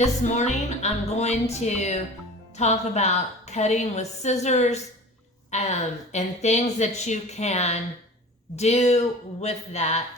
This morning I'm going to talk about cutting with scissors and things that you can do with that,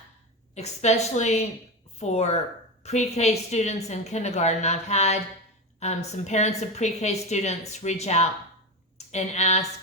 especially for pre-K students in kindergarten. I've had some parents of pre-K students reach out and ask,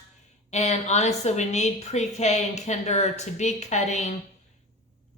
and honestly, we need pre-K and kinder to be cutting,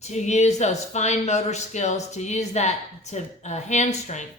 to use those fine motor skills, to use that to hand strength.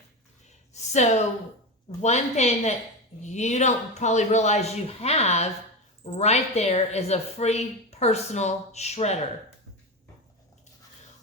So one thing that you don't probably realize you have right there is a free personal shredder.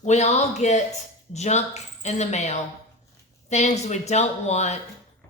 We all get junk in the mail, things we don't want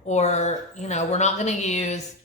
or we're not going to use,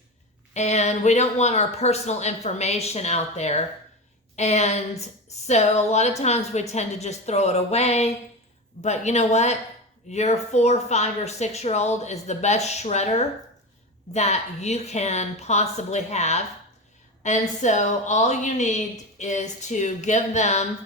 and we don't want our personal information out there. And so a lot of times we tend to just throw it away. But you know what? Your 4, 5, or 6-year-old is the best shredder that you can possibly have. And so all you need is to give them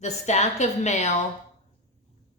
the stack of mail,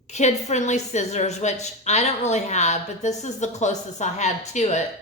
kid-friendly scissors, which I don't really have, but this is the closest I had to it,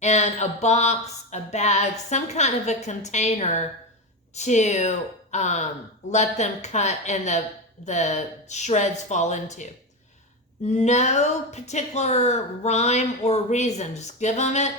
and a box, a bag, some kind of a container to let them cut and the shreds fall into. No particular rhyme or reason. Just give them it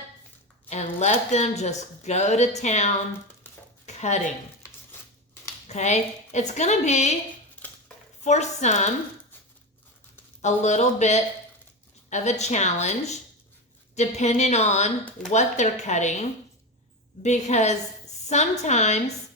and let them just go to town cutting. Okay? It's going to be, for some, a little bit of a challenge depending on what they're cutting, because sometimes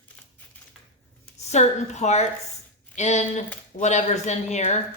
certain parts in whatever's in here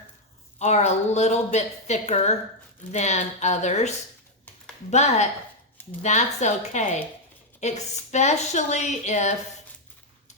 are a little bit thicker than others, but that's okay, especially if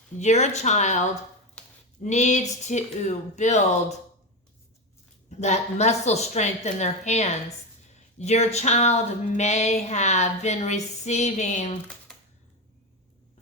your child needs to build that muscle strength in their hands. Your child may have been receiving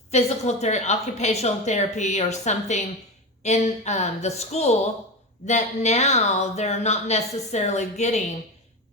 physical therapy, occupational therapy, or something in the school that now they're not necessarily getting,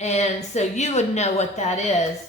and so you would know what that is,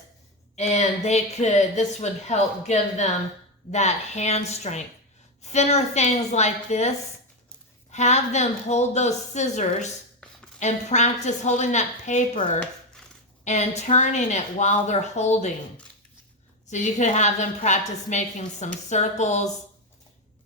and this would help give them that hand strength. Thinner things like this, have them hold those scissors and practice holding that paper and turning it while they're holding. So you could have them practice making some circles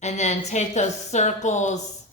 and then take those circles,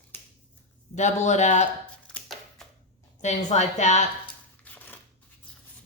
double it up, things like that.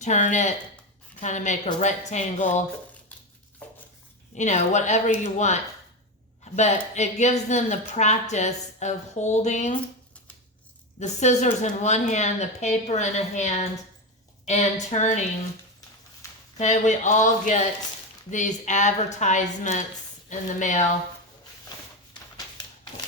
Turn it, kind of make a rectangle, whatever you want. But it gives them the practice of holding the scissors in one hand, the paper in a hand, and turning. Okay, we all get these advertisements in the mail.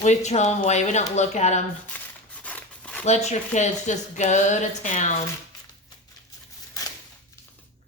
We throw them away. We don't look at them. Let your kids just go to town,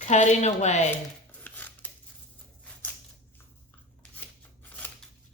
cutting away.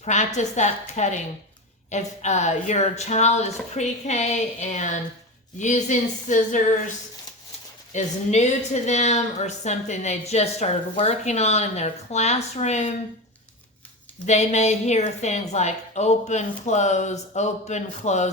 Practice that cutting. If your child is pre-K and using scissors is new to them or something they just started working on in their classroom, they may hear things like open, close,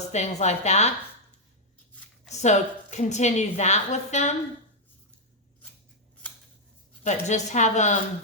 things like that. So continue that with them, but just have them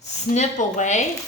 snip away.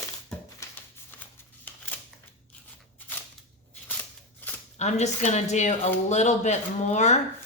I'm just going to do a little bit more,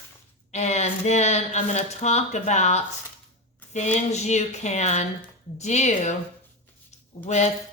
and then I'm going to talk about things you can do with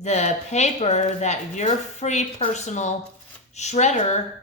the paper that your free personal shredder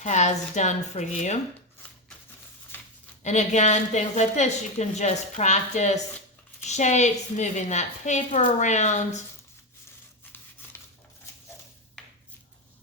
has done for you. And again, things like this, you can just practice shapes, moving that paper around,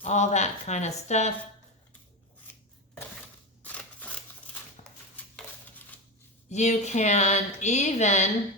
all that kind of stuff. You can even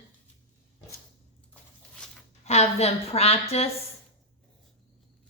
have them practice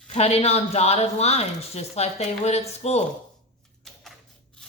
cutting on dotted lines just like they would at school.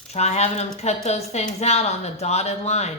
Try having them cut those things out on the dotted line.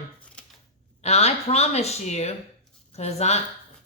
And I promise you, because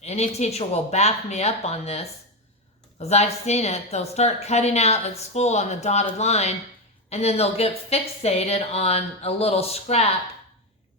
any teacher will back me up on this, because I've seen it, they'll start cutting out at school on the dotted line, and then they'll get fixated on a little scrap,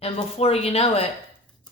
and before you know it,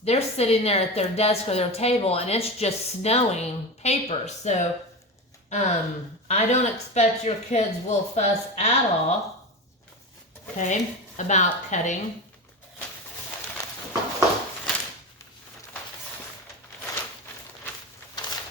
they're sitting there at their desk or their table, and it's just snowing paper. So I don't expect your kids will fuss at all, okay, about cutting.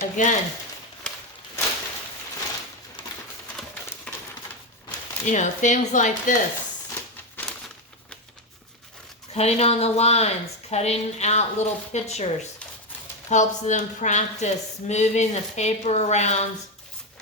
Again, you know, things like this. Cutting on the lines, cutting out little pictures, helps them practice moving the paper around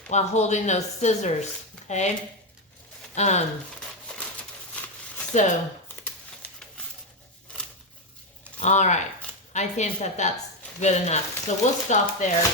while holding those scissors, okay? So, all right, I think that that's good enough. So we'll stop there.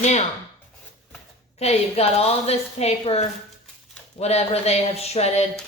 Now, okay, you've got all this paper, whatever they have shredded.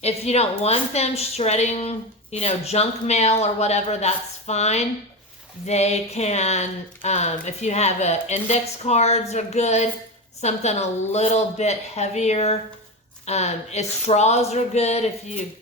If you don't want them shredding, you know, junk mail or whatever, that's fine. They can, if you have index cards are good, something a little bit heavier. Straws are good. If you,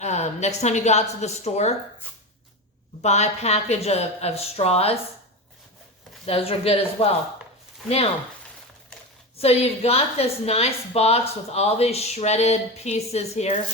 next time you go out to the store, buy a package of straws. Those are good as well. Now, so you've got this nice box with all these shredded pieces here.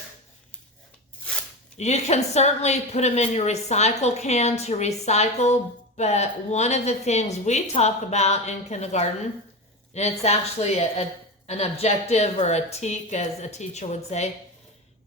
You can certainly put them in your recycle can to recycle, but one of the things we talk about in kindergarten, and it's actually an objective or a TEK, as a teacher would say,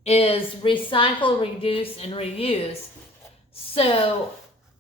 is recycle, reduce, and reuse. So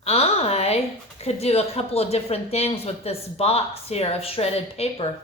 I could do a couple of different things with this box here of shredded paper.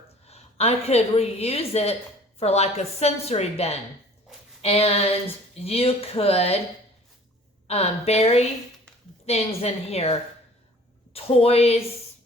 I could reuse it for like a sensory bin. And you could bury things in here. Toys.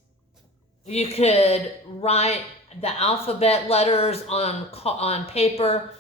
You could write the alphabet letters on paper.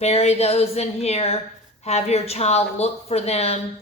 Bury those in here. Have your child look for them.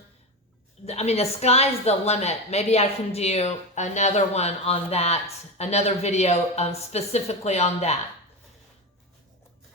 I mean, the sky's the limit. Maybe I can do another one on that, another video specifically on that,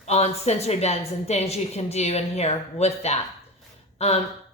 on sensory bins and things you can do in here with that.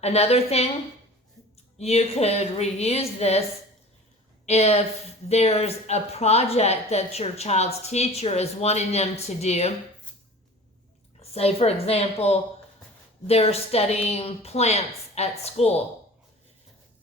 Another thing, you could reuse this if there's a project that your child's teacher is wanting them to do. Say, for example, they're studying plants at school.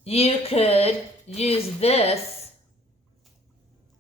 You could use this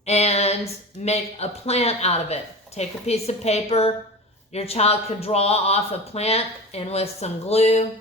and make a plant out of it. Take a piece of paper. Your child could draw off a plant, and with some glue,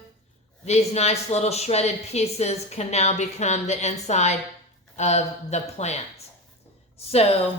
these nice little shredded pieces can now become the inside of the plant. So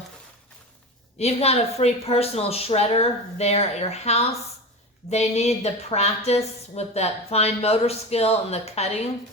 you've got a free personal shredder there at your house. They need the practice with that fine motor skill and the cutting.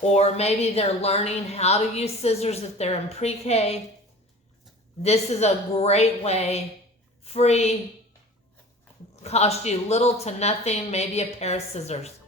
Or maybe they're learning how to use scissors if they're in pre-K. This is a great way, free, cost you little to nothing, maybe a pair of scissors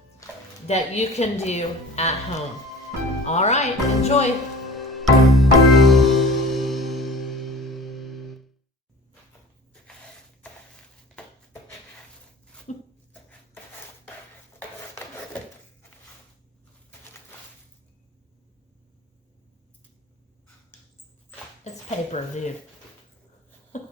that you can do at home. All right, enjoy. It's paper, dude.